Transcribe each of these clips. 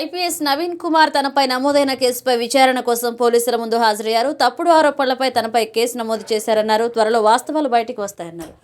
IPS Naveen Kumar తనపై నమోదైన కేసుపై విచారణ కోసం పోలీసుల ముందు హాజరయ్యారు. తప్పుడు ఆరోపణలపై తనపై కేసు నమోదు చేశారన్నారు. త్వరలో వాస్తవాలు బయటికి వస్తాయన్నారు.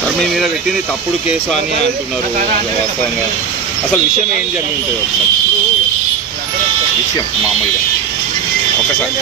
సార్ మీ మీద పెట్టింది తప్పుడు కేసు అని అంటున్నారు. వాస్తవంగా అసలు విషయం ఏం జరిగింది ఒకసారి విషయం మామూలుగా ఒకసారి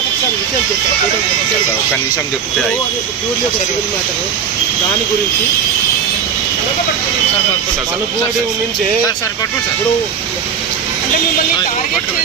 ఒక్క నిమిషం చెప్తే దాని గురించి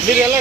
మీరు ఎలా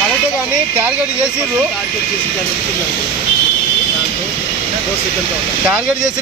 కరెక్ట్ కానీ టార్గెట్ చేసిర్రు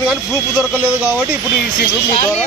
కానీ ప్రూఫ్ దొరకలేదు కాబట్టి ఇప్పుడు ఇచ్చిండ్రు మీ ద్వారా.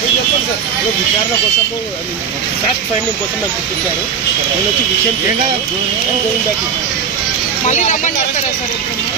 మీరు చెప్పండి సార్, విచారణ కోసం ఫ్యాక్ట్ ఫైండింగ్ కోసం నాకు తెప్పించారు. నేను వచ్చి విషయం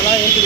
అలా ఏంటి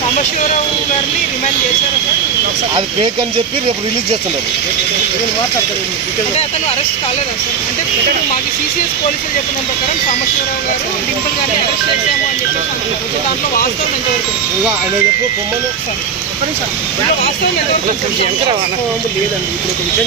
సాంబశివరావు గారిని రిమాండ్ చేశారా సార్? అది ఫేక్ అని చెప్పి రేపు రిలీజ్ చేస్తున్నారు. అంటే అతను అరెస్ట్ కాలేదా సార్? అంటే మాకు సిసిఎస్ పోలీసులు చెప్పిన ప్రకారం సాంబశివరావు గారు డింపుల్ గారిని అరెస్ట్ చేశాము అని చెప్పేసి అంటున్నారు. దాంట్లో వాస్తవం ఎంతవరకు? ఆయన చెప్పు బొమ్మలు వాస్తవం ఎంతవరకు లేదండి. ఇప్పుడు ఒక విషయం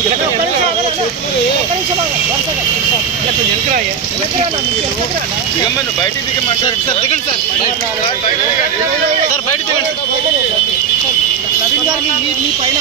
నవీన్ గారిని మీ పైన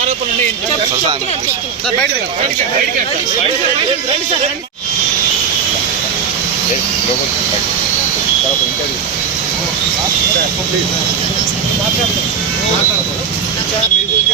ఆరోపణలు ఉన్నాయి.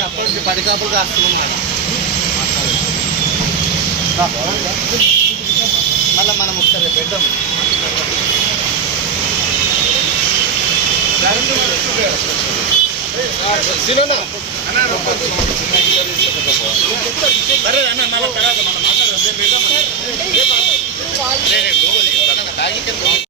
అప్పటి పడికాపులు కాస్తున్నాం. మళ్ళీ మనం ఒకసారి పెడదాం.